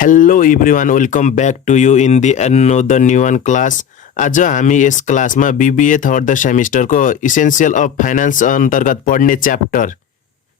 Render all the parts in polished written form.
Hello everyone, welcome back to you in the another new one class. आज हामी यस क्लासमा बीबीए थर्ड सेमिस्टरको इसेन्शियल अफ फाइनान्स अन्तर्गत पढ्ने च्याप्टर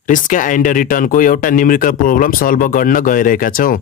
रिस्क एन्ड रिटर्नको एउटा न्युमेरिकल प्रब्लम सल्भ गर्न गइरहेका छौँ।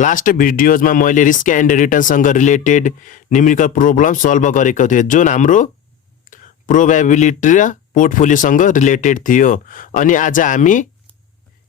लास्ट भिडियोजमा मैले रिस्क एन्ड रिटर्नसँग रिलेटेड न्युमेरिकल प्रब्लम सल्भ गरेको थिएँ जुन हाम्रो प्रोबेबिलिटी र पोर्टफोलियोसँग रिलेटेड थियो। अनि आज हामी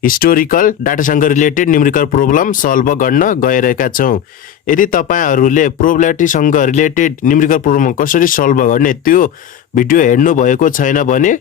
हिस्टोरिकल डाटासँग रिलेटेड न्युमेरिकल प्रब्लम सल्भ गर्न गइरहेका छौँ। यदि तपाईहरूले प्रोबेबिलिटीसँग रिलेटेड न्युमेरिकल प्रब्लम कसरी सल्भ गर्ने त्यो भिडियो हेर्नु भएको छैन भने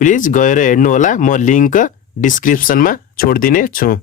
प्लिज गएर हेर्नु होला। म लिंक डिस्क्रिप्सनमा छोडिदिने छु।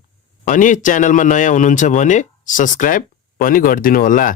अनि च्यानलमा नयाँ हुनुहुन्छ भने सब्स्क्राइब पनि गरिदिनु होला।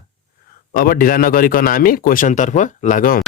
अब ढिला नगरिकन हामी क्वेशनतर्फ लागौँ।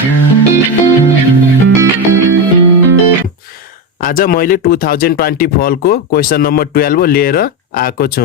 आज मैले 2024 को क्वेशन नंबर 12 लिएर आएको छु।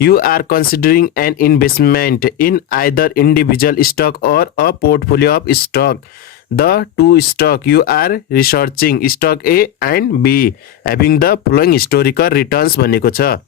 You are considering an investment in either individual stock or a portfolio of stock. The two stock you are researching, stock A and B, having the following historical returns भनेको छ।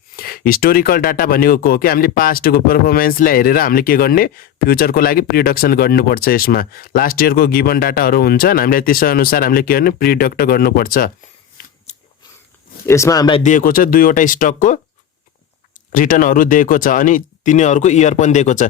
Historical data भनेको हो कि हामीले पास्टको पर्फर्मेन्सलाई हेरेर हामीले के गर्ने फ्युचरको लागि प्रिडिक्सन गर्नुपर्छ। यसमा लास्ट इयरको गिवन डाटाहरू हुन्छन्, हामीले त्यसै अनुसार हामीले के गर्ने प्रिडिक्ट गर्नुपर्छ। यसमा हामीलाई दिएको छ दुईवटा स्टकको रिटर्नहरू दिएको छ अनि तिनीहरूको इयर पनि दिएको छ।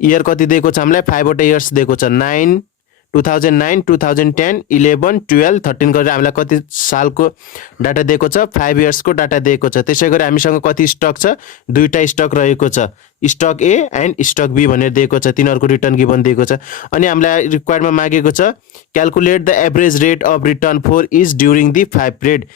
इयर कति दिएको छ हामीलाई 5 वटा इयर्स दिएको छ। 2009, 2010, 11, 12, 13 गरेर हामीलाई कति सालको डाटा दिएको छ 5 इयर्सको डाटा दिएको छ। त्यसैगरी हामीसँग कति स्टक छ दुईटा स्टक रहेको छ, stock A and stock B भनेर दिएको छ। तिनीहरूको रिटर्न गिवन दिएको छ। अनि हामीलाई रिक्वायर्डमा मागेको छ calculate the average rate of return for each during the 5 period.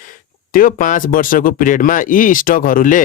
त्यो 5 वर्षको पिरियडमा यी स्टकहरूले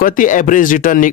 कति एभरेज रिटर्न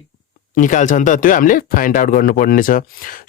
निकाल्छन् त त्यो हामीले फाइन्ड आउट गर्नुपर्ने छ।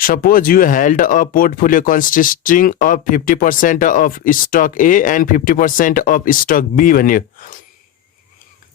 Suppose you held a portfolio consisting of 50% of stock A and 50% of stock B भन्यो।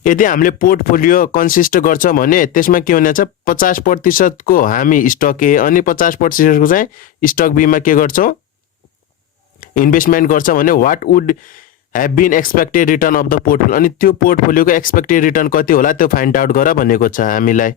यदि हामीले पोर्टफोलियो कन्सिस्ट गर्छ भने त्यसमा के हुनेछ 50% को हामी स्टक ए अनि 50% को चाहिँ स्टक बीमा के गर्छौँ इन्भेस्टमेन्ट गर्छ भने what would have been expected return of the portfolio। अनि त्यो पोर्टफोलियोको एक्सपेक्टेड रिटर्न कति होला त्यो फाइन्ड आउट गर भनेको छ हामीलाई।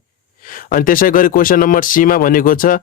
अनि त्यसैगरी क्वेशन नम्बर सी मा भनेको छ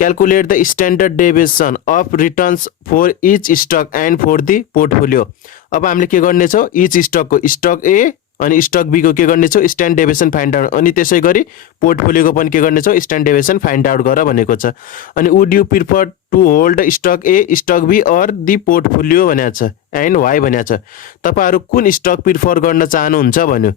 calculate the standard deviation of returns for each stock and for the portfolio. अब हामीले के गर्ने छौँ इच स्टकको स्टक ए अनि स्टक बी को के गर्ने छौँ स्ट्यान्ड डेभिएसन फाइन्ड आउट अनि त्यसैगरी पोर्टफोलियोको पनि के गर्ने छौँ स्ट्यान्ड डेभिएसन फाइन्ड आउट गर भनेको छ। अनि would you prefer to hold stock A stock B or the portfolio भनेको छ एन्ड वाइ भनेको छ। तपाईहरु कुन स्टक प्रिफर गर्न चाहनुहुन्छ भन्यो।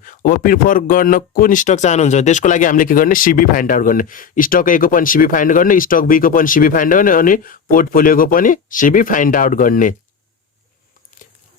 अब प्रिफर गर्न कुन स्टक चाहनुहुन्छ त्यसको लागि हामीले के गर्ने सीबी फाइन्ड आउट गर्ने। स्टक ए को पनि सीबी फाइन्ड गर्ने, स्टक बी को पनि सीबी फाइन्ड गर्ने अनि पोर्टफोलियोको पनि सीबी फाइन्ड आउट गर्ने।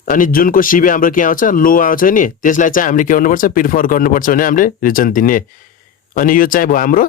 अनि जुनको सीबी हाम्रो के आउँछ लो आउँछ नि त्यसलाई चाहिँ हामीले के गर्नुपर्छ प्रिफर गर्नुपर्छ भने हामीले रिजन दिने। अनि यो चाहिँ भयो हाम्रो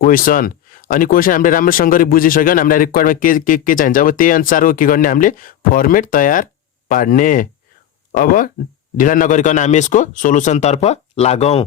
क्वेशन। अनि क्वेशन हामीले राम्रोसँगले बुझिसक्यो भने हामीलाई रिक्वायरमा के चाहिन्छ अब त्यही अनुसारको के गर्ने हामीले फर्मेट तयार पार्ने। अब ढिला नगरिकन हामी यसको सोलुसन तर्फ लागौं।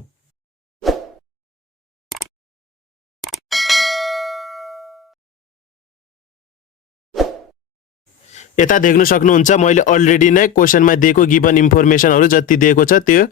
यता देख्न सक्नुहुन्छ मैले अलरेडी नै क्वेशनमा दिएको गिवन इन्फर्मेसनहरु जति दिएको छ त्यो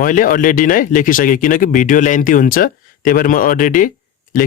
मैले अलरेडी नै लेखिसके किनकि भिडियो लेन्थी हुन्छ त्यही भएर म अलरेडी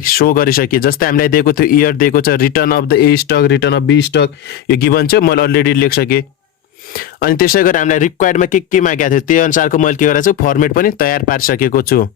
शो गरिसके। जस्तै हामीलाई दिएको थियो इयर दिएको छ return of the A stock return of B stock यो गिवन छ मैले अलरेडी लेखिसके। अनि त्यसैगरी हामीलाई रिक्वायर्डमा के मागेको थियो त्यही अनुसारको मैले के गरेको छु फर्मेट पनि तयार पारिसकेको छु।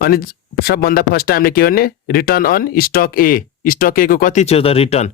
अनि सबभन्दा फर्स्ट हामीले के गर्ने रिटर्न अन स्टक ए को कति थियो त रिटर्न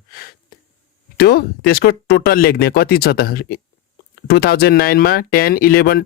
त्यो त्यसको टोटल लेख्ने कति छ त 2009 मा 10 11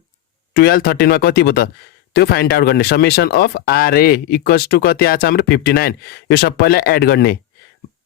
12 13 मा कति भयो त त्यो फाइन्ड आउट गर्ने। Summation of RA equals to कति आछ हाम्रो 59 यो सबैलाई एड गर्ने।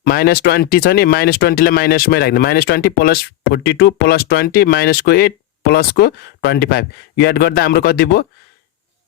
-20 छ नि -20 लाई माइनसमै राख्ने -20 प्लस 42 प्लस 20 माइनस को 8 प्लस को 25 यो एड गर्दा हाम्रो कति भयो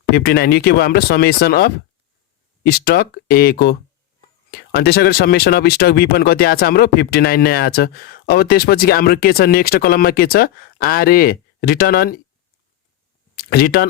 59। यो के भयो हाम्रो समेसन अफ स्टक ए को। अनि त्यसैगरी समेसन अफ स्टक बी पनि कति आछ हाम्रो 59 नै आछ। अब त्यसपछि हाम्रो के छ नेक्स्ट कलममा के छ आरए रिटर्न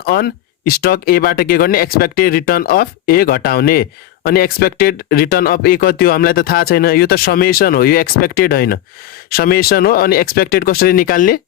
अन स्टक ए बाट के गर्ने एक्सपेक्टेड रिटर्न अफ ए घटाउने। अनि एक्सपेक्टेड रिटर्न अफ ए कति हो हामीलाई त थाहा छैन यो त समेसन हो यो एक्सपेक्टेड हैन समेसन हो। अनि एक्सपेक्टेड कसरी निकाल्ने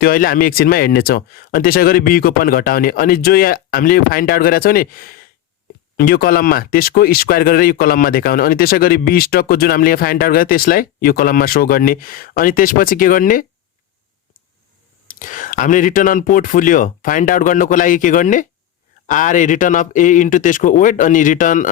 त्यो अहिले हामी एकछिनमा हेर्ने छौं। अनि त्यसैगरी बी को पनि घटाउने। अनि जो हामीले फाइन्ड आउट गरेका छौं नि यो कलममा त्यसको स्क्वायर गरेर यो कलममा देखाउने अनि त्यसै गरी बी स्टकको जुन हामीले फाइन्ड आउट गरे त्यसलाई यो कलममा शो गर्ने अनि त्यसपछि के गर्ने हामीले return on portfolio find out गर्नको लागि के गर्ने RA return of A into त्यसको वेट अनि रिटर्न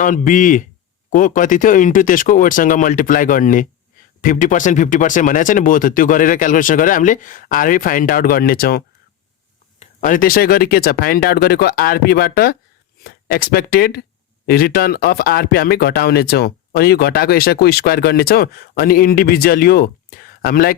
अन बी को कति थियो इन्टु त्यसको वेटसँग मल्टिप्लाई गर्ने 50% 50% भनेको छ नि बोथ त्यो गरेर क्याल्कुलेसन गरेर हामीले आरपी फाइन्ड आउट गर्नेछौँ अनि त्यसै गरी के छ फाइन्ड आउट गरेको आरपीबाट एक्सपेक्टेड रिटर्न अफ आरपी हामी घटाउनेछौँ अनि यो घटाएको यसैको स्क्वायर गर्नेछौँ अनि इन्डिभिजुअल यो हामीलाई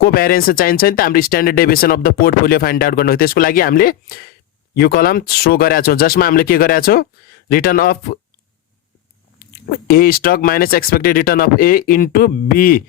को भ्यारिएन्स चाहिन्छ नि त हाम्रो standard deviation of the portfolio find out गर्नको त्यसको लागि हामीले यो कलम शो गरेका छौँ जसमा हामीले के गरेका छौँ return of A stock minus expected return of A into B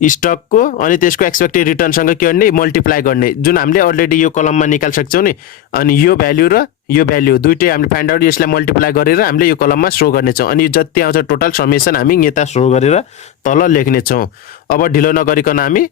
स्टकको अनि त्यसको एक्सपेक्टेड रिटर्नसँग के गर्ने मल्टिप्लाई गर्ने जुन हामीले अलरेडी यो कलममा निकालिसक्छौँ नि अनि यो भ्याल्यु र यो भ्याल्यु दुइटै हामीले फाइन्ड आउट यसलाई मल्टिप्लाई गरेर हामीले यो कलममा शो गर्नेछौँ अनि जति आउँछ टोटल समेसन हामी यता शो गरेर तल लेख्नेछौँ अब ढिलो नगरिकन हामी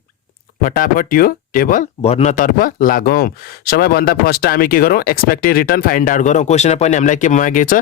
फटाफट यो टेबल भर्नतर्फ लागौँ सबैभन्दा फर्स्ट हामी के गरौँ एक्सपेक्टेड रिटर्न फाइन्ड आउट गरौँ क्वेसनमा पनि हामीलाई के मागेको छ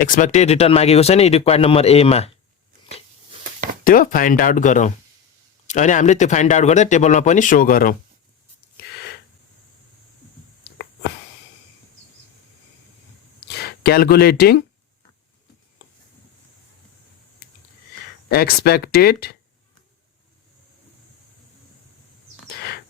एक्सपेक्टेड रिटर्न मागेको छ नि रिक्वायर्ड नम्बर एमा त्यो फाइन्ड आउट गरौँ अनि हामीले त्यो फाइन्ड आउट गर्दा टेबलमा पनि शो गरौँ क्याल्कुलेटिङ एक्सपेक्टेड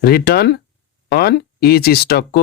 रिटर्न अन इच स्टकको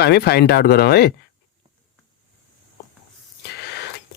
हामी फाइन्ड आउट गरौँ है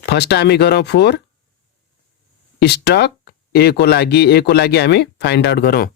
फर्स्ट हामी गरौँ फोर स्टक ए को लागि हामी फाइन्ड आउट गरौँ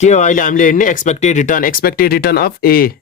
के हो अहिले हामीले हेर्ने expected return of A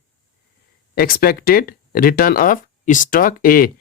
expected return of stock A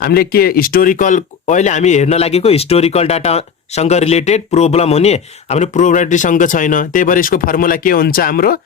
हामीले के हिस्टोरिकल अहिले हामी हेर्न लागेको हिस्टोरिकल डाटासँग रिलेटेड प्रोब्लम हो नि हाम्रो प्रोबेबिलिटीसँग छैन त्यही भएर यसको फर्मुला के हुन्छ हाम्रो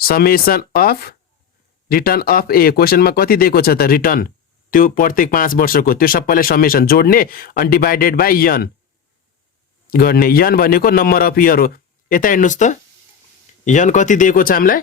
समेसन अफ रिटर्न अफ ए क्वेसनमा कति दिएको छ त रिटर्न त्यो प्रत्येक 5 वर्षको त्यो सबैलाई समेसन जोड्ने अनि डिभाइडेड बाई यन गर्ने यन भनेको नम्बर अफ इयर हो यता हेर्नुहोस् त यन कति दिएको छ हामीलाई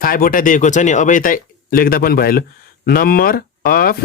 5 वटा दिएको छ नि अब यता लेख्दा पनि भइहाल्यो number of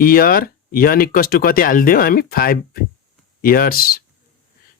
year n equals to कति हालिदियौँ हामी 5 इयर्स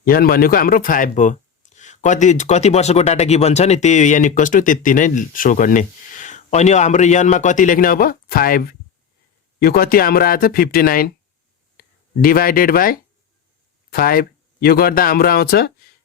यन भनेको हाम्रो 5 हो कति वर्षको डाटा गिभन छ नि त्यही यन इक्वल्स टु त्यति नै सो गर्ने अनि हाम्रो यनमा कति लेख्ने अब 5 यो कति हाम्रो आयो त 59 डिभाइडेड बाई 5 यो गर्दा हाम्रो आउँछ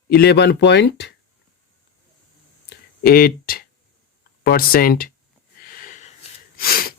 11.8%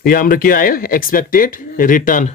यो हाम्रो के आयो expected return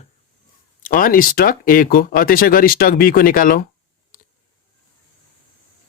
on stock A को अब त्यसै गरी स्टक बी को निकालौँ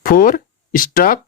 4 स्टक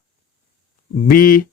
बी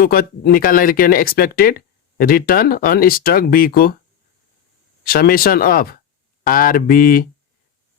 को निकाल्न के भने expected return on stock B को summation of RB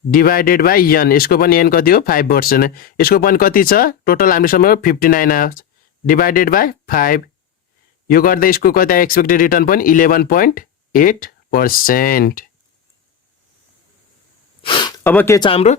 divided by N यसको पनि एन कति हो 5% यसको पनि कति छ टोटल हामीसँग 59 आयो डिभाइडेड बाई 5 यो गर्दा यसको कति एक्सपेक्टेड रिटर्न पनि 11.8%। अब के छ हाम्रो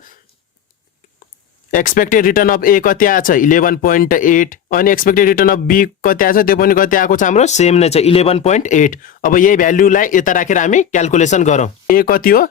एक्सपेक्टेड रिटर्न अफ ए कति आएको छ 11.8 अनि एक्सपेक्टेड रिटर्न अफ बी कति आएको छ त्यो पनि कति आएको छ हाम्रो सेम नै छ 11.8। अब यही भ्यालुलाई यता राखेर हामी क्याल्कुलेसन गरौँ ए कति हो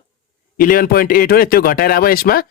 11.8 हो नि त्यो घटाएर अब यसमा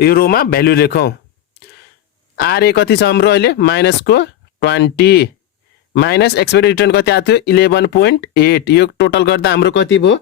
यो रोमा भ्यालु लेखौँ आरए कति छ हाम्रो अहिले माइनसको 20 माइनस एक्सपेक्टेड रिटर्न कति आएको थियो 11.8 यो टोटल गर्दा हाम्रो कति भयो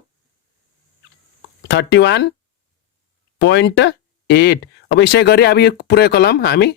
31.8। अब यसै गरी अब यो पुरै कलम हामी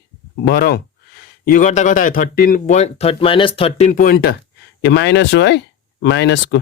भरौँ यो गर्दा कता आयो 13 माइनस 13 पोइन्ट यो माइनस हो है माइनसको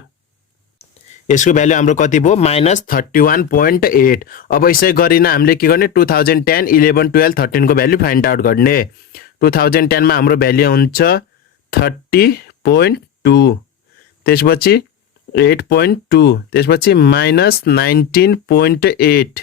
यसको भ्यालु हाम्रो कति भयो माइनस 31.8। अब यसै गरिन हामीले के गर्ने 2010 11 12 13 को भ्यालु फाइन्ड आउट गर्ने 2010 मा हाम्रो भ्यालु हुन्छ 30.2 त्यसपछि 8.2 त्यसपछि माइनस 19.8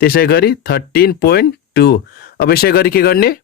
त्यसै गरी 13.2। अब यसै गरी के गर्ने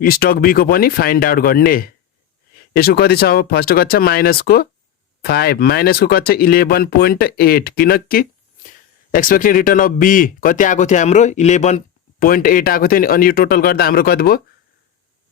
स्टक बी को पनि फाइन्ड आउट गर्ने यसको कति छ अब फर्स्ट कति छ माइनसको 5 माइनसको कति छ 11.8 किनकि एक्सपेक्टेड रिटर्न अफ बी कति आएको थियो हाम्रो 11.8 आएको थियो नि अनि यो टोटल गर्दा हाम्रो कति भयो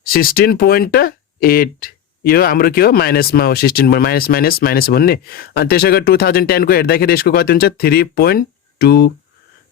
16.8 यो हाम्रो के हो माइनसमा हो 16 माइनस माइनस माइनस भन्ने अनि त्यसै गरी 2010 को हेर्दाखेरि यसको कति हुन्छ 3.2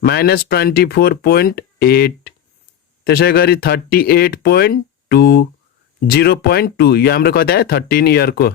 माइनस 24.8 त्यसै गरी 38.2 0.2 यो हाम्रो कति आयो 13 इयरको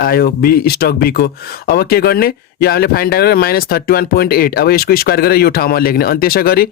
आयो बी स्टक बी को अब के गर्ने यो हामीले फाइन्ड आउट गरेर माइनस 31.8 अब यसको स्क्वायर गरेर यो ठाउँमा लेख्ने अनि त्यसै गरी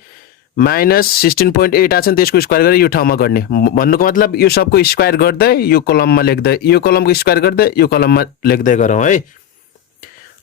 माइनस 16.8 आछ नि त्यसको स्क्वायर गरेर यो ठाउँमा गर्ने भन्नुको मतलब यो सबको स्क्वायर गर्दै यो कलममा लेख्दै यो कलमको स्क्वायर गर्दै यो कलममा लेख्दै गरौँ है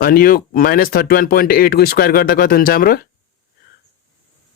अनि यो माइनस 31.8 को स्क्वायर गर्दा कति हुन्छ हाम्रो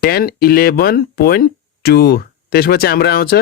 1011.2 त्यसपछि हाम्रो आउँछ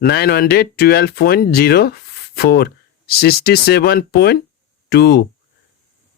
912.04 67.2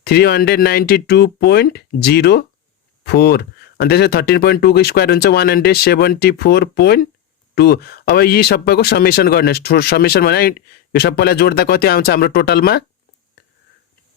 392.04 अनि त्यसै 13.2 को स्क्वायर हुन्छ 174.2 अब यी सबैको समेसन गर्ने समेसन भने यो सबैलाई जोड्दा कति आउँछ हाम्रो टोटलमा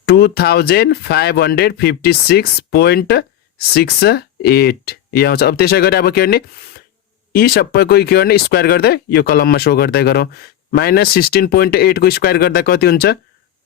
2556.68 यो आउँछ अब त्यसै गरी अब के गर्ने यी सबैको के गर्ने स्क्वायर गर्दै यो कलममा शो गर्दै गरौँ माइनस 16.8 को स्क्वायर गर्दा कति हुन्छ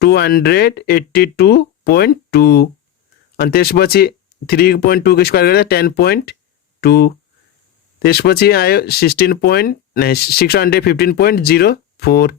282.2 अनि त्यसपछि 3.2 को स्क्वायर गर्दा 10.2 त्यसपछि आयो 615.04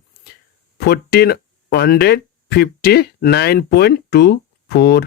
1459.24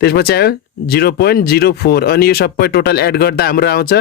त्यसपछि आयो 0.04 अनि यो सबै टोटल एड गर्दा हाम्रो आउँछ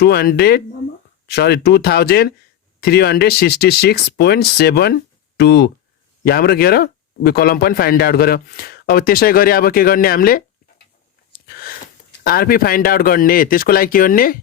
2366.72 यो हाम्रो के हो यो कलम पनि फाइन्ड आउट गर्यो अब त्यसै गरी अब के गर्ने हामीले आरपी फाइन्ड आउट गर्ने त्यसको लागि के गर्ने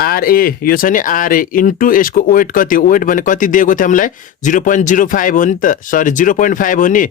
आरए यो छ नि आरए इन्टु यसको वेट कति वेट भने कति दिएको थियो हामीलाई 0.05 हो नि त सरी 0.5 हो नि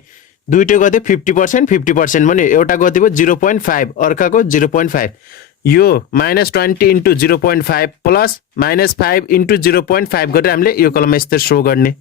दुईटै कति 50% 50% भने एउटा कति भयो 0.5 अर्काको 0.5 यो -20 इन्टु 0.5 प्लस -5 इन्टु 0.5 गरेर हामीले यो कलममा यसरी शो गर्ने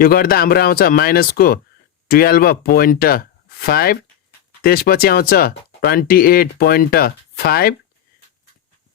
यो गर्दा हाम्रो आउँछ माइनसको 12.5 त्यसपछि आउँछ 28.5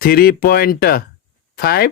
3.5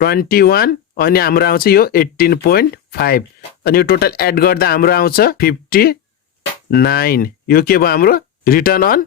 21 अनि हाम्रो आउँछ यो 18.5 अनि यो टोटल एड गर्दा हाम्रो आउँछ 59 यो के भयो हाम्रो रिटर्न अन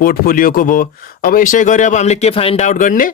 पोर्टफोलियो को भयो अब यसै गरी अब हामीले के फाइन्ड आउट गर्ने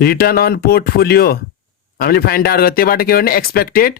रिटर्न अन पोर्टफोलियो हामीले फाइन्ड आउट गर्ने त्यबाट के गर्ने एक्सपेक्टेड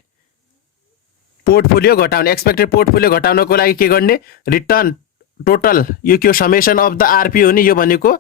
पोर्टफोलियो घटाउने एक्सपेक्टेड पोर्टफोलियो घटाउनको लागि के गर्ने रिटर्न टोटल यो के समेसन अफ द आरपी हो नि यो भनेको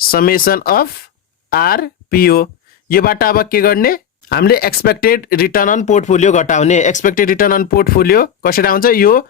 समेसन अफ आरपी हो योबाट अब के गर्ने हामीले एक्सपेक्टेड रिटर्न अन पोर्टफोलियो घटाउने एक्सपेक्टेड रिटर्न अन पोर्टफोलियो कसरी आउँछ यो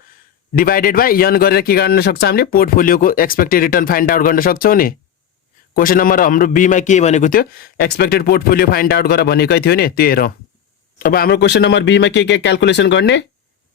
डिवाइडेड बाइ n गरेर के गर्न सक्छ हामीले पोर्टफोलियोको एक्सपेक्टेड रिटर्न फाइन्ड आउट गर्न सक्छौँ नि क्वेशन नम्बर हाम्रो बी मा के भनेको थियो एक्सपेक्टेड पोर्टफोलियो फाइन्ड आउट गर भनेकै थियो नि त्यो हेरौँ अब हाम्रो क्वेशन नम्बर बी मा के क्याल्कुलेसन गर्ने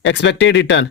expected return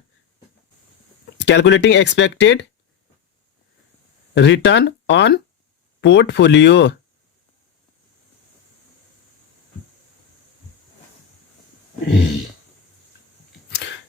calculating expected return on portfolio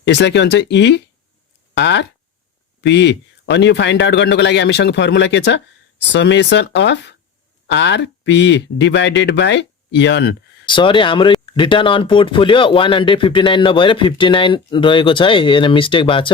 यसलाई के भन्छ ERP अनि यो फाइन्ड आउट गर्नको लागि हामीसँग फर्मुला के छ summation of RP divided by n sorry हाम्रो रिटर्न अन पोर्टफोलियो 159 नभएर 59 रहेको छ है यहाँ मिस्टेक भएको छ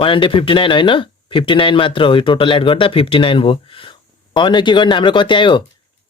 159 होइन 59 मात्र हो यो टोटल एड गर्दा 59 भयो अनि के गर्ने हाम्रो कति आयो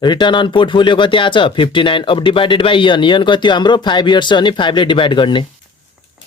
रिटर्न अन पोर्टफोलियो कति आछ 59 अब डिवाइडेड बाइ n कति हो हाम्रो 5 इयर्स छ अनि 5 ले डिवाइड गर्ने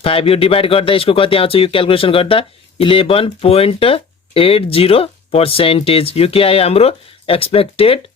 5 यो डिवाइड गर्दा यसको कति आउँछ यो क्याल्कुलेसन गर्दा 11.80% यो के आयो हाम्रो expected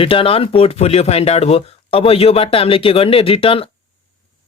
return on portfolio find out भयो अब योबाट हामीले के गर्ने रिटर्न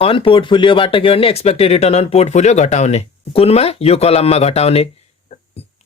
अन पोर्टफोलियोबाट के गर्ने एक्सपेक्टेड रिटर्न अन पोर्टफोलियो घटाउने कुनमा यो कलममा घटाउने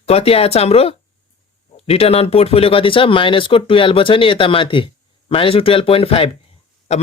कति आएछ हाम्रो रिटर्न अन पोर्टफोलियो कति छ माइनसको 12 छ नि यता माथि माइनसको 12.5 अब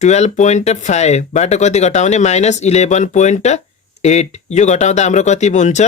-12.5 बाट कति घटाउने -11.8 यो घटाउँदा हाम्रो कति हुन्छ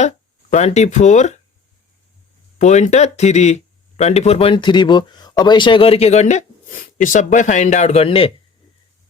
24.3 भयो अब यसै गरी के गर्ने यो सबै फाइन्ड आउट गर्ने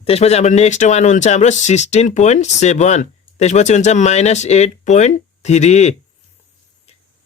त्यसपछि हाम्रो नेक्स्ट वान हुन्छ हाम्रो 16.7 त्यसपछि हुन्छ -8.3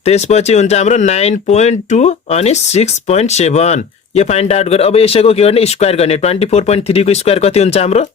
त्यसपछि हुन्छ हाम्रो 9.2 अनि 6.7 यो फाइन्ड आउट गर। अब यसैको के गर्ने स्क्वायर गर्ने 24.3 को स्क्वायर कति हुन्छ हाम्रो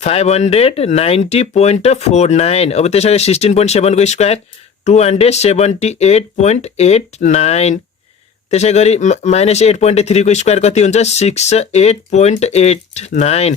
590.49। अब त्यसैगरी 16.7 को स्क्वायर 278.89। त्यसैगरी -8.3 को स्क्वायर कति हुन्छ 68.89।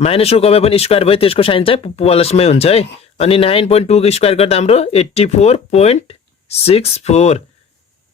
माइनस को कबै पनि स्क्वायर भयो त्यसको साइन चाहिँ प्लसमै हुन्छ है। अनि 9.2 को स्क्वायर गर्दा हाम्रो 84.64।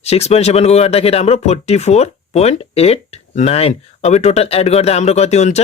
6.7 को गर्दाखेरि हाम्रो 44.89। अब टोटल एड गर्दा हाम्रो कति हुन्छ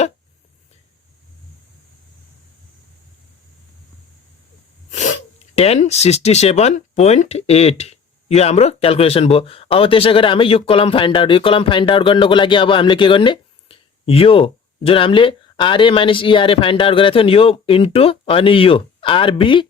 1067.8। यो हाम्रो क्याल्कुलेसन भयो। अब त्यसैगरी हामी यो कलम फाइन्ड आउट गर्नको लागि अब हामीले के गर्ने यो जुन हामीले आरए माइनस इआरए फाइन्ड आउट गरेको थियो नि यो इन्टु अनि यो आरबी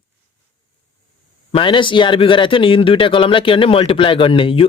माइनस इआरबी गरेको थियो नि यिन दुईटा कलमलाई के गर्ने मल्टिप्लाई गर्ने। यो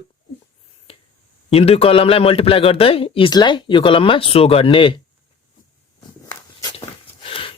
यिन दुई कलमलाई मल्टिप्लाई गर्दै इचलाई यो कलममा सो गर्ने।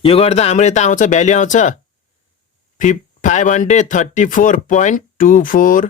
यो गर्दा हाम्रो यता आउँछ भ्यालु आउँछ 534.24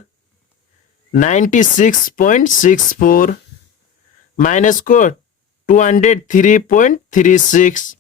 96.64 माइनस को 203.36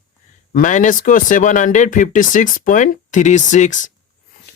माइनस को 756.36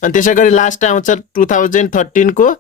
अनि त्यसैगरी लास्ट आउँछ 2013 को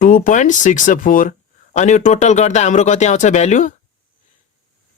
2.64 अनि यो टोटल गर्दा हाम्रो कति आउँछ भ्यालु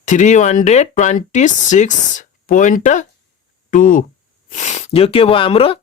326.2। यो के भयो हाम्रो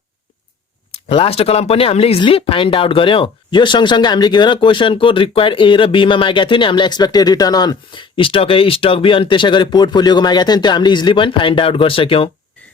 लास्ट कलम पनि हामीले इजिली फाइन्ड आउट गर्यौं। यो सँगसँगै हामीले के गर्यौं क्वेशनको रिक्वायर्ड ए र बी मा मागेको थियो नि हामीले expected return on stock A stock B अनि त्यसैगरी पोर्टफोलियोको मागेको थियो नि त्यो हामीले इजिली पनि फाइन्ड आउट गरिसक्यौं।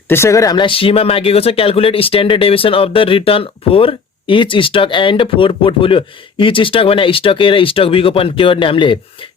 त्यसैगरी हामीलाई सी मा मागेको छ calculate standard deviation of the return for each stock and for portfolio. Each stock भने स्टक ए र स्टक बी को पनि के गर्ने हामीले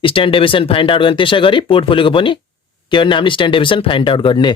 स्ट्यान्डर्ड डेभिएसन फाइन्ड आउट गर्ने। त्यसैगरी पोर्टफोलियोको पनि के गर्ने हामीले स्ट्यान्डर्ड डेभिएसन फाइन्ड आउट गर्ने।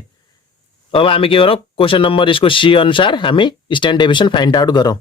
अब हामी के गरौँ क्वेशन नम्बर यसको सी अनुसार हामी स्ट्यान्डर्ड डेभिएसन फाइन्ड आउट गरौँ।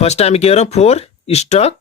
फर्स्ट हामी के गरौँ फोर स्टक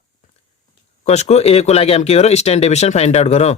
कसको ए को लागि हामी के गरौँ स्ट्यान्डर्ड डेभिएसन फाइन्ड आउट गरौँ।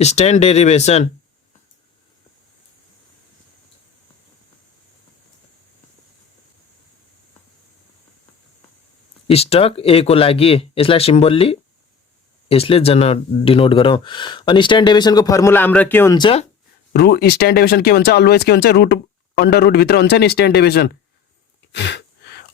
स्ट्यान्डर्ड डेरिभेसन स्टक ए को लागि यसलाई सिम्बलली यसले डिनोट गरौँ। अनि स्ट्यान्डर्ड डेभिएसन को फर्मुला हाम्रो के हुन्छ स्ट्यान्डर्ड डेभिएसन के हुन्छ अलवेज के हुन्छ रुट अन्डर रुट भित्र हुन्छ नि स्ट्यान्डर्ड डेभिएसन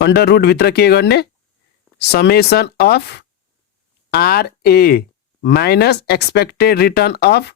अन्डर रुट भित्र के गर्ने summation of R A minus expected return of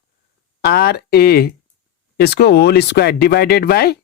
R A यसको होल स्क्वायर डिवाइडेड बाई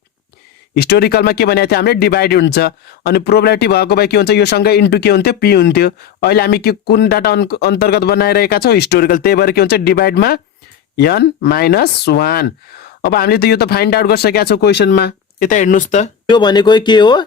हिस्टोरिकलमा के भनेको थियो हामीले डिवाइड हुन्छ अनि प्रोबेबिलिटी भएको भए के हुन्छ यो सँगै इन्टु के हुन्थ्यो पी हुन्थ्यो। अहिले हामी के कुन डाटा अन्तर्गत बनाइरहेका छौँ हिस्टोरिकल त्यही भएर के हुन्छ डिवाइडमा n -1। अब हामीले त यो त फाइन्ड आउट गरिसकेका छौँ क्वेशनमा यता हेर्नुस् त यो भनेको के हो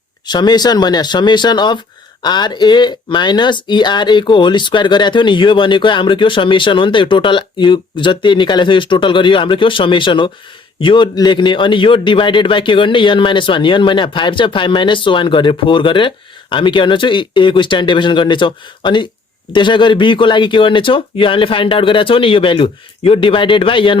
समेसन भने summation of R A minus ERA को होल स्क्वायर गरेको थियो नि यो भनेको हाम्रो के हो समेसन हो नि त। यो टोटल यो जति निकालेको थियो यो टोटल गरी यो हाम्रो के हो समेसन हो यो लेख्ने अनि यो डिवाइडेड बाई के गर्ने n -1 n भने 5 छ 5 - 1 गरेर 4 गरेर हामी के गर्नेछौँ ए को स्ट्यान्डर्ड डेभिएसन गर्नेछौँ। अनि त्यसैगरी बी को लागि के गर्नेछौँ यो हामीले फाइन्ड आउट गरेका छौँ नि यो भ्यालु यो डिवाइडेड बाई n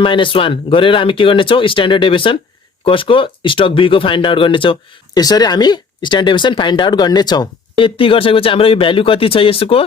-1 गरेर हामी के गर्नेछौँ स्ट्यान्डर्ड डेभिएसन कसको स्टक बी को फाइन्ड आउट गर्नेछौँ। यसरी हामी स्ट्यान्डर्ड डेभिएसन फाइन्ड आउट गर्नेछौँ। यति गरिसकेपछि हाम्रो यो भ्यालु कति छ यसको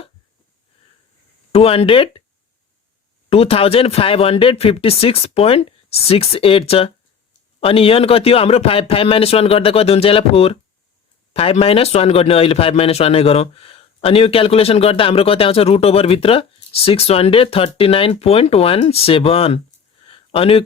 2556.68 छ। अनि n कति हो हाम्रो 5 5 - 1 गर्दा कति हुन्छ यसलाई 4 5 - 1 गर्ने अहिले 5 - 1 नै गरौँ। अनि यो क्याल्कुलेसन गर्दा हाम्रो कति आउँछ रुट ओभर भित्र 639.17 अनि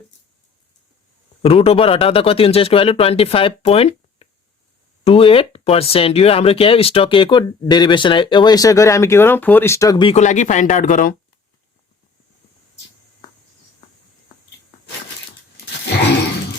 रुट ओभर हटाउँदा कति हुन्छ यसको भ्यालु 25.28%। यो हाम्रो के आयो स्टक ए को डेरिभेसन आयो। अब यसै गरी हामी के गरौँ फोर स्टक बी को लागि फाइन्ड आउट गरौँ।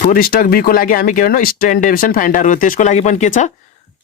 फोर स्टक बी को लागि हामी के गर्नु स्ट्यान्डर्ड डेभिएसन फाइन्ड आउट गर्छौँ। त्यसको लागि पनि के छ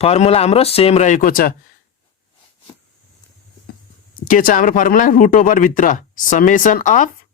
फर्मुला हाम्रो सेम रहेको छ के छ हाम्रो फर्मुला रुट ओभर भित्र summation of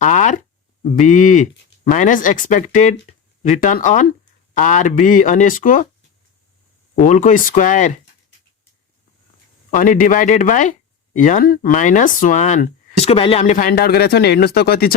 R B minus expected return on R B अनि यसको होलको स्क्वायर अनि डिवाइडेड बाई n -1 यसको भ्यालु हामीले फाइन्ड आउट गरेका छौँ नि हेर्नुस् त कति छ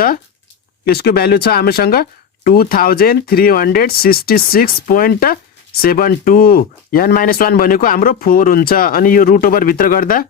यसको भ्यालु छ हामीसँग 2366.76 n माइनस 1 भनेको हाम्रो 4 हुन्छ अनि यो रुट ओभर भित्र गर्दा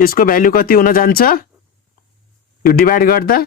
यसको भ्यालु कति हुन जान्छ यो डिभाइड गर्दा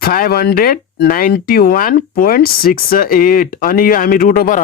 591.68 अनि यो हामी रुट ओभर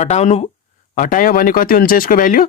हटायौं भने कति हुन्छ यसको भ्यालु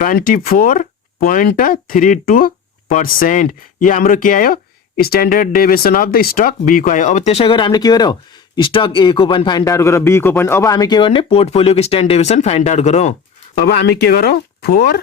24.32%। यो हाम्रो के आयो standard deviation of the stock B को आयो। अब त्यसै गरी हामीले के गर्यौं स्टक ए को पनि फाइन्ड आउट गरौँ बी को पनि। अब हामी के गर्ने पोर्टफोलियोको स्ट्यान्डर्ड डेभिएसन फाइन्ड आउट गरौँ। अब हामी के गरौँ फोर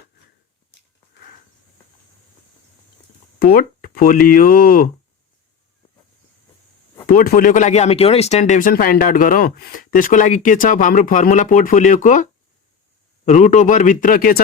पोर्टफोलियोको लागि हामी के गरौँ स्ट्यान्डर्ड डेभिएसन फाइन्ड आउट गरौँ। त्यसको लागि के छ हाम्रो फर्मुला पोर्टफोलियोको रुट ओभर भित्र के छ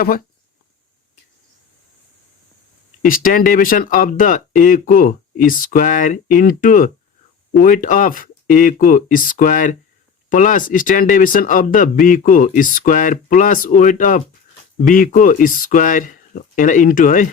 standard deviation of the A को square into weight of A को square plus standard deviation of the B को square plus weight of B को स्क्वायर यसलाई इन्टु है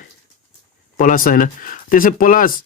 प्लस हैन त्यसै प्लस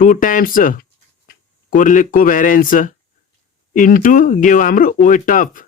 2 टाइम्स कोभ्यारिएन्स इन्टु के हो हाम्रो weight of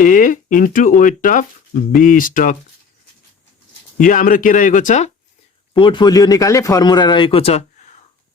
A into weight of B stock. यो हाम्रो के रहेको छ पोर्टफोलियो निकाल्ने फर्मुला रहेको छ।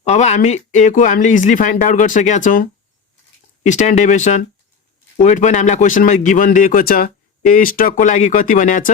अब हामी ए को हामीले इजिली फाइन्ड आउट गरिसकेका छौं स्ट्यान्डर्ड डेभिएसन वेट पनि हामीलाई क्वेशनमा गिभन दिएको छ। ए स्टक को लागि कति भनेको छ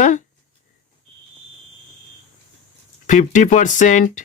50%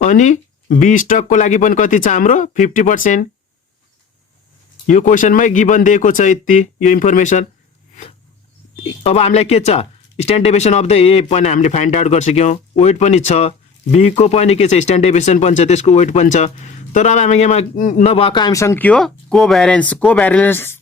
अनि बी स्टक को लागि पनि कति छ हाम्रो 50%। यो क्वेशनमै गिभन दिएको छ यति यो इन्फर्मेसन। अब हामीलाई के छ स्ट्यान्डर्ड डेभिएसन अफ द ए पनि हामीले फाइन्ड आउट गरिसक्यौं वेट पनि छ बी को पनि के छ स्ट्यान्डर्ड डेभिएसन पनि छ त्यसको वेट पनि छ। तर अब हामी यहाँ नभएको हामीसँग के हो कोभ्यारिएन्स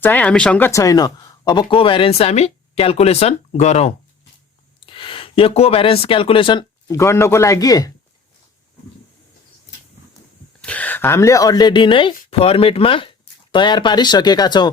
चाहिँ हामीसँग छैन। अब कोभ्यारिएन्स हामी क्याल्कुलेसन गरौँ। यो कोभ्यारिएन्स क्याल्कुलेसन गर्नको लागि हामीले अलरेडी नै फर्मेटमा तयार पारिसकेका छौं।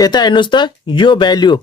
यता हेर्नुस् त यो भ्यालु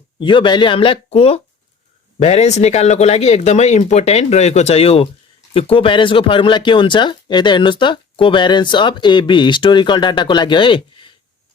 हामीलाई कोभ्यारिएन्स निकाल्नको लागि एकदमै इम्पोर्टेन्ट रहेको छ। यो कोभ्यारिएन्सको फर्मुला के हुन्छ यता हेर्नुस् त कोभ्यारिएन्स अफ एबी हिस्टोरिकल डाटाको लागि है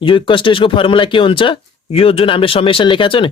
यो कस्टेजको फर्मुला के हुन्छ यो जुन हामीले समेसन लेखेका छौं नि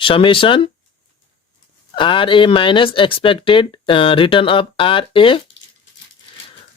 summation RA minus expected return of RA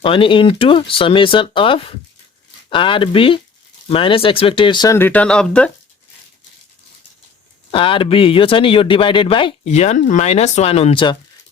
अनि into summation of RB minus expectation return of the RB यो छ नि यो डिभाइडेड बाइ n माइनस 1 हुन्छ।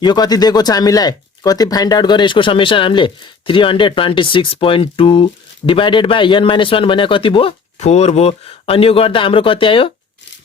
यो कति दिएको छ हामीलाई कति फाइन्ड आउट गरे यसको समेसन हामीले 326.2 डिभाइडेड बाइ n माइनस 1 भने कति भयो 4 भयो। अनि यो गर्दा हाम्रो कति आयो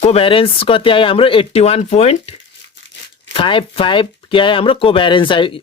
कोभ्यारिएन्स कति आयो हाम्रो 81.55 के आयो हाम्रो कोभ्यारिएन्स आयो।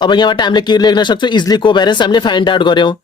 अब यहाँबाट हामीले के लेख्न सक्छौं इजिली कोभ्यारिएन्स हामीले फाइन्ड आउट गर्यौं।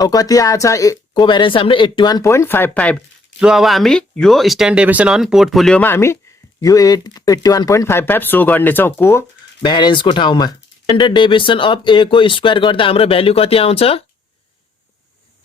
अब कति आछ कोभ्यारिएन्स हाम्रो 81.55। सो अब हामी यो स्ट्यान्डर्ड डेभिएसन अन पोर्टफोलियोमा हामी यो 81.55 शो गर्ने छौं कोभ्यारिएन्सको ठाउँमा। स्ट्यान्डर्ड डेभिएसन अफ ए को स्क्वायर गर्दा हाम्रो भ्यालु कति आउँछ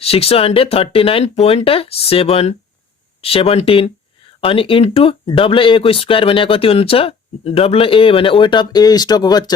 639.17 अनि इन्टु डबल ए को स्क्वायर भने कति हुन्छ डबल ए भने वेट अफ ए स्टक को कति छ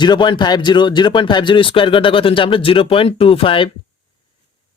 0.50 स्क्वायर गर्दा कति हुन्छ हाम्रो 0.25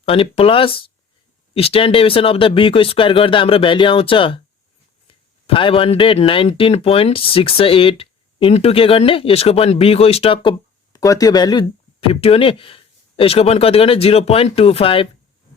अनि plus standard deviation of the B को स्क्वायर गर्दा हाम्रो भ्यालु आउँछ 519.68 इन्टु के गर्ने यसको पनि बी को स्टक को कति हो भ्यालु 50 हो नि यसको पनि कति गर्ने 0.25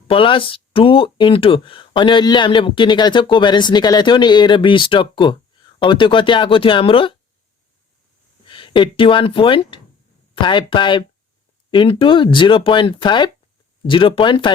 प्लस 2 इन्टु अनि अहिले हामीले के निकालेको थियो कोभ्यारिएन्स निकालेको थियो नि ए र बी स्टक को। अब त्यो कति आएको थियो हाम्रो 81.55 इन्टु 0.5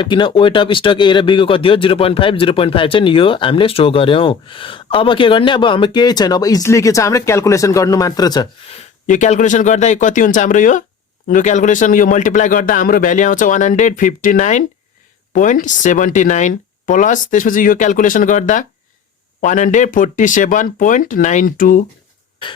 किन वेट अफ स्टक ए र बी को कति हो 0.5 चाहिँ यो हामीले शो गर्यौं। अब के गर्ने अब हाम्रो केही छैन अब इजिली के छ हाम्रो क्याल्कुलेसन गर्नु मात्र छ। यो क्याल्कुलेसन गर्दा कति हुन्छ हाम्रो यो क्याल्कुलेसन यो मल्टिप्लाई गर्दा हाम्रो भ्यालु आउँछ 159.79 प्लस त्यसपछि यो क्याल्कुलेसन गर्दा 147.92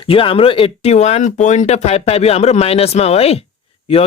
यो हाम्रो 81.55 यो हाम्रो माइनसमा हो है। यो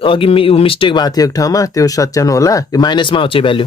अघि मिस्टेक भएको थियो एक ठाउँमा त्यो सच्याउनु होला यो माइनसमा आउँछ भ्यालु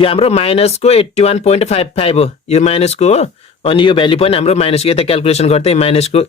यो हाम्रो माइनसको 81.55 हो यो माइनसको हो अनि यो भ्यालु पनि हाम्रो माइनसको यता क्याल्कुलेसन गर्दै माइनसको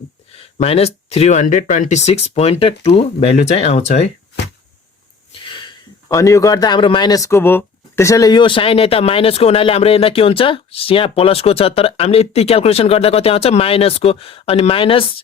-326.2 भ्यालु चाहिँ आउँछ है। अनि यो गर्दा हाम्रो माइनसको भयो, त्यसैले यो साइन यता माइनसको हुनाले हाम्रो यता के हुन्छ, यहाँ प्लसको छ, तर हामीले यति क्याल्कुलेसन गर्दा कति आउँछ माइनसको, अनि माइनस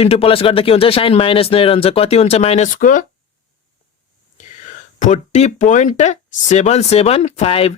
इन्टु प्लस गर्दा के हुन्छ, साइन माइनस नै रहन्छ। कति हुन्छ माइनसको 40.775।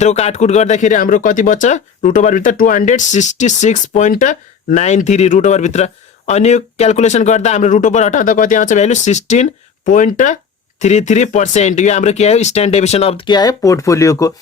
काटकुट गर्दाखेरि हाम्रो कति बच्छ, रुट ओभरभित्र 266.93 रुट ओभरभित्र। अनि यो क्याल्कुलेसन गर्दा हाम्रो रुट ओभर हटाउँदा कति आउँछ भ्यालु 16.33%। यो हाम्रो के आयो, स्ट्यान्डर्ड डेभिएसन अफ के आयो, पोर्टफोलियोको।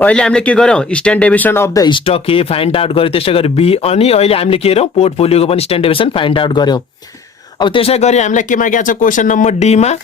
अहिले हामीले के गर्यौँ, standard deviation of the stock A find out गर्यौँ, त्यसै गरी बी, अनि अहिले हामीले के गर्यौँ, पोर्टफोलियोको पनि स्ट्यान्डर्ड डेभिएसन फाइन्ड आउट गर्यौँ। अब त्यसै गरी हामीलाई के मागेको छ, क्वेसन नम्बर डी मा,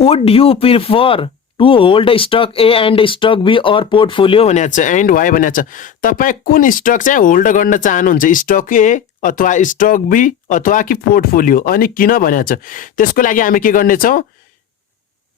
would you prefer to hold stock A and stock B or portfolio भनेको छ, एन्ड वाइ भनेको छ। तपाईँ कुन स्टक चाहिँ होल्ड गर्न चाहनुहुन्छ, स्टक ए अथवा स्टक बी अथवा कि पोर्टफोलियो, अनि किन भनेको छ। त्यसको लागि हामी के गर्नेछौँ,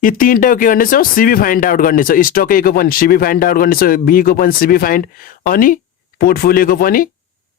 यी तीनटा के गर्नेछौँ, सिबी फाइन्ड आउट गर्नेछौँ। स्टक ए को पनि सिबी फाइन्ड आउट गर्नेछौँ, बी को पनि सिबी फाइन्ड, अनि पोर्टफोलियोको पनि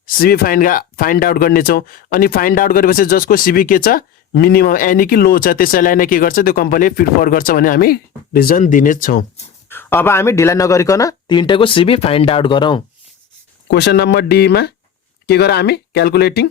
सिबी फाइन्ड आउट गर्नेछौँ। अनि फाइन्ड आउट गरेपछि जसको सिबी के छ, मिनिमम यानि कि लो छ, त्यसैलाई नै के गर्छ, त्यो कम्पनीले प्रिफर गर्छ भने हामी रिजन दिनेछौँ। अब हामी ढिला नगरिकन तीनटाको सिबी फाइन्ड आउट गरौँ। क्वेसन नम्बर डी मा के गरौँ हामी, calculating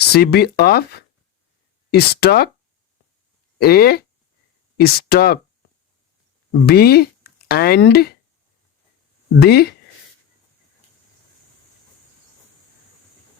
CB of stock A, stock B and the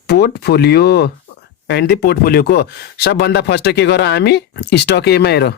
portfolio and the पोर्टफोलियोको सबभन्दा फर्स्ट के गरौँ हामी, स्टक एमा हेरौँ,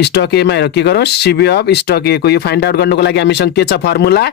स्टक एमा हेरौँ के गरौँ, सिबी अफ स्टक ए को यो फाइन्ड आउट गर्नुको लागि हामीसँग के छ formula,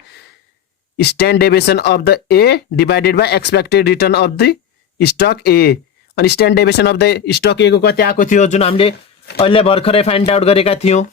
standard deviation of the A divided by expected return of the stock A. अनि standard deviation of the stock A को कति आएको थियो, जुन हामीले अहिले भर्खरै फाइन्ड आउट गरेका थियौँ।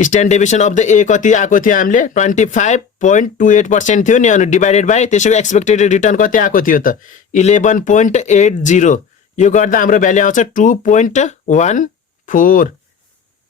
स्ट्यान्डर्ड डेभिएसन अफ द ए कति आएको थियो, हामीले 25.28% थियो नि, अनि डिभाइडेड बाई त्यसको एक्सपेक्टेड रिटर्न कति आएको थियो त 11.80। यो गर्दा हाम्रो भ्याल्यु आउँछ 2.14,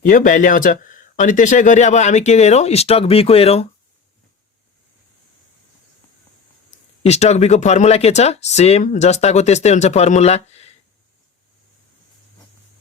यो भ्याल्यु आउँछ। अनि त्यसै गरी अब हामी के हेरौँ, स्टक बी को हेरौँ। स्टक बी को फर्मुला के छ, सेम जस्ताको त्यस्तै हुन्छ formula.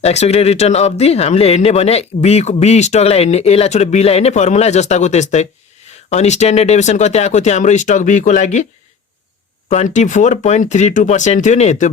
Expected return of the हामीले हेर्ने भने बी स्टकलाई हेर्ने, एलाई छोडेर बीलाई हेर्ने, फर्मुला जस्ताको त्यस्तै। अनि स्ट्यान्डर्ड डेभिएसन कति आएको थियो हाम्रो स्टक बी को लागि 24.32% थियो नि त्यो।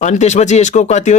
अनि त्यसपछि यसको कति हो,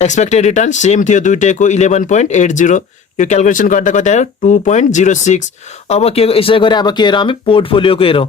एक्सपेक्टेड रिटर्न सेम थियो दुईटैको 11.80। यो क्याल्कुलेसन गर्दा कति आयो 2.06। अब के यसै गरी अब के हेरौँ हामी, पोर्टफोलियोको हेरौँ।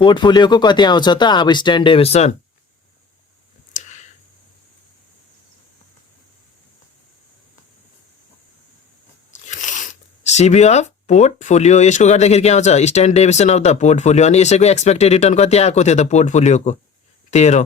पोर्टफोलियोको कति आउँछ त अब standard deviation, CB of portfolio, यसको गर्दाखेरि के आउँछ, standard deviation of the portfolio. अनि यसैको एक्सपेक्टेड रिटर्न कति आएको थियो त पोर्टफोलियोको 13,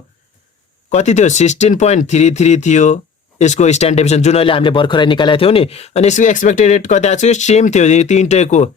कति थियो 16.33 थियो यसको स्ट्यान्डर्ड डेभिएसन, जुन अहिले हामीले भर्खरै निकालेको थियौँ नि। अनि यसको एक्सपेक्टेड रेट कति आएको थियो, सेम थियो तीनटैको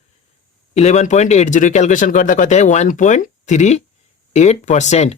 11.80। क्याल्कुलेसन गर्दा कति आयो 1.38%।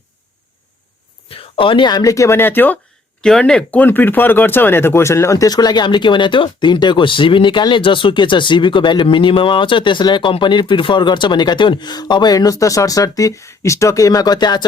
अनि हामीले के भनेको थियो, के गर्ने, कुन प्रिफर गर्छ भनेको थियो क्वेसनले। अनि त्यसको लागि हामीले के भनेको थियो, तीनटैको सिबी निकाल्ने, जसको के छ सिबी को भ्यालु मिनिमम आउँछ, त्यसलाई कम्पनीले प्रिफर गर्छ भनेका थियो नि। अब हेर्नुहोस् त सरसर्ती, स्टक एमा कति आछ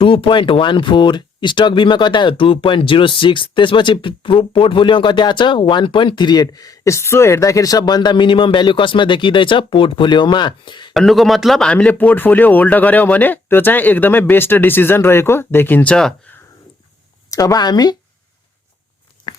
2.14, स्टक बीमा कति आयो 2.06, त्यसपछि पोर्टफोलियोमा कति आछ 1.38। यसो हेर्दाखेरि सबभन्दा मिनिमम भ्यालु कसमा देखिँदैछ, पोर्टफोलियोमा। भन्नुको मतलब हामीले पोर्टफोलियो होल्ड गर्यौँ भने त्यो चाहिँ एकदमै बेस्ट डिसिजन रहेको देखिन्छ। अब हामी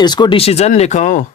यसको डिसिजन लेखौँ।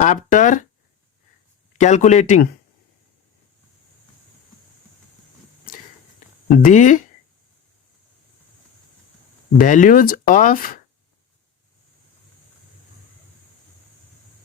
After calculating the values of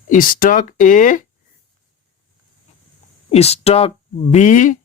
stock A, stock B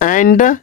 and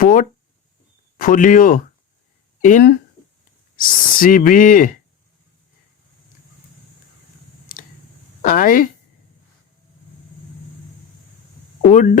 portfolio in CBA, I would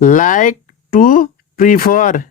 like to prefer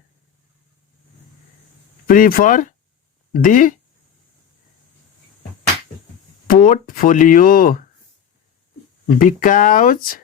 the portfolio because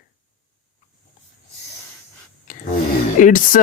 its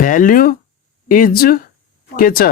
value is के छ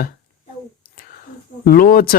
लो छ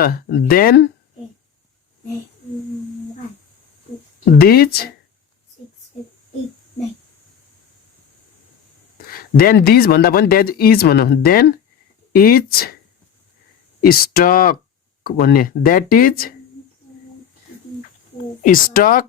then these भन्दा पनि that is भनौँ then each stock भन्ने that is stock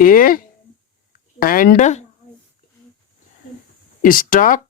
A and stock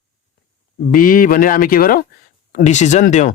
B भनेर हामी के गरौँ डिसिजन दियौँ।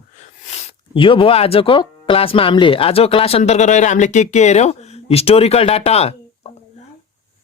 यो भयो आजको क्लासमा हामीले आजको क्लास अन्तर्गत रहेर हामीले के हेर्यौँ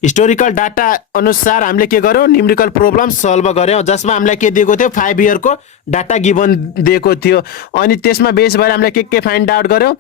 हिस्टोरिकल डाटा अनुसार हामीले के गर्यौँ न्युमेरिकल प्रब्लम सल्भ गर्यौँ जसमा हामीलाई के दिएको थियो 5 इयरको डाटा गिभन दिएको थियो अनि त्यसमा बेस भएर हामीले के फाइन्ड आउट गर्यौँ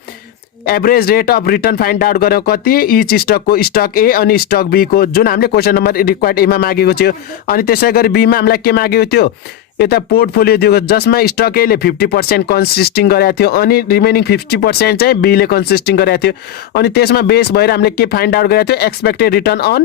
average rate of return find out गर्यौँ कति इच स्टकको स्टक ए अनि स्टक बी को जुन हामीले क्वेसन नम्बर रिक्वायर्ड एमा मागेको थियो अनि त्यसै गरी बीमा हामीलाई के मागेको थियो यता पोर्टफोलियो दिएको जसमा स्टक एले 50% कन्सिस्टिङ गरेको थियो अनि रिमेनिङ 50% चाहिँ बीले कन्सिस्टिङ गरेको थियो अनि त्यसमा बेस भएर हामीले के फाइन्ड आउट गरेको थियो एक्सपेक्टेड रिटर्न अन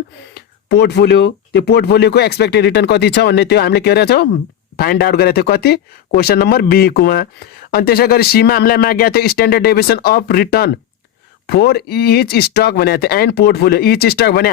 पोर्टफोलियो त्यो पोर्टफोलियोको एक्सपेक्टेड रिटर्न कति छ भन्ने त्यो हामीले के गरेको थियौँ फाइन्ड आउट गरेको थियो कति क्वेसन नम्बर बी कोमा अनि त्यसै गरी सीमा हामीलाई मागेको थियो standard deviation of return for each stock भनेको थियो एन्ड पोर्टफोलियो इच स्टक भने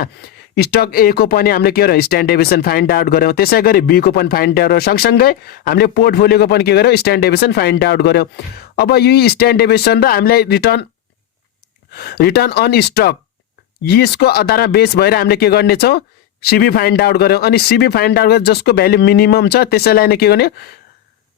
स्टक ए को पनि हामीले के गर्यौँ स्ट्यान्डर्ड डेभिएसन फाइन्ड आउट गर्यौँ त्यसै गरी बी को पनि फाइन्ड आउट सँगसँगै हामीले पोर्टफोलियोको पनि के गर्यौँ स्ट्यान्डर्ड डेभिएसन फाइन्ड आउट गर्यौँ। अब यो स्ट्यान्डर्ड डेभिएसन र हामीलाई रिटर्न अन स्टक यसको आधारमा बेस भएर हामीले के गर्नेछौँ सिबी फाइन्ड आउट गर्यौँ अनि सिबी फाइन्ड आउट गरेर जसको भ्यालु मिनिमम छ त्यसैलाई नै के गर्ने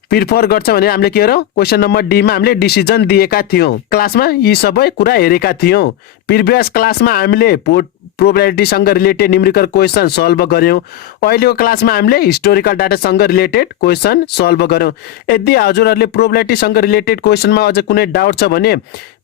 प्रिफर गर्छ भनेर हामीले के गरौँ क्वेसन नम्बर डीमा हामीले डिसिजन दिएका थियौँ। क्लासमा यी सबै कुरा हेरेका थियौँ। प्रिभियस क्लासमा हामीले प्रोबेबिलिटीसँग रिलेटेड न्युमेरिकल क्वेसन सल्भ गर्यौँ। अहिलेको क्लासमा हामीले हिस्टोरिकल डाटासँग रिलेटेड क्वेसन सल्भ गर्यौँ। यदि हजुरहरूले प्रोबेबिलिटीसँग रिलेटेड क्वेसनमा अझ कुनै डाउट छ भने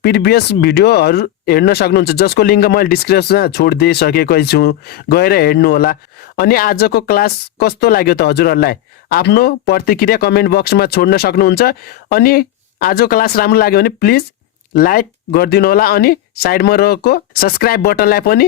प्रिभियस भिडियोहरू हेर्न सक्नुहुन्छ जसको लिङ्क मैले डिस्क्रिप्सनमा छोडिदिइसकेको छु गएर हेर्नु होला। अनि आजको क्लास कस्तो लाग्यो त हजुरहरूलाई आफ्नो प्रतिक्रिया कमेन्ट बक्समा छोड्न सक्नुहुन्छ। अनि आजको क्लास राम्रो लाग्यो भने प्लिज लाइक गरिदिनु होला अनि साइडमा रहेको सब्स्क्राइब बटनलाई पनि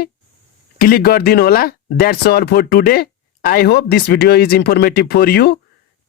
क्लिक गरिदिनु होला। That's all for today. I hope this video is informative for you.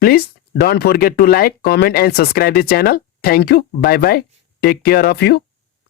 Please don't forget to like comment and subscribe the channel. Thank you. Bye bye. Take care of you.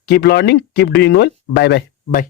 Keep learning, keep doing well. Bye bye. Bye.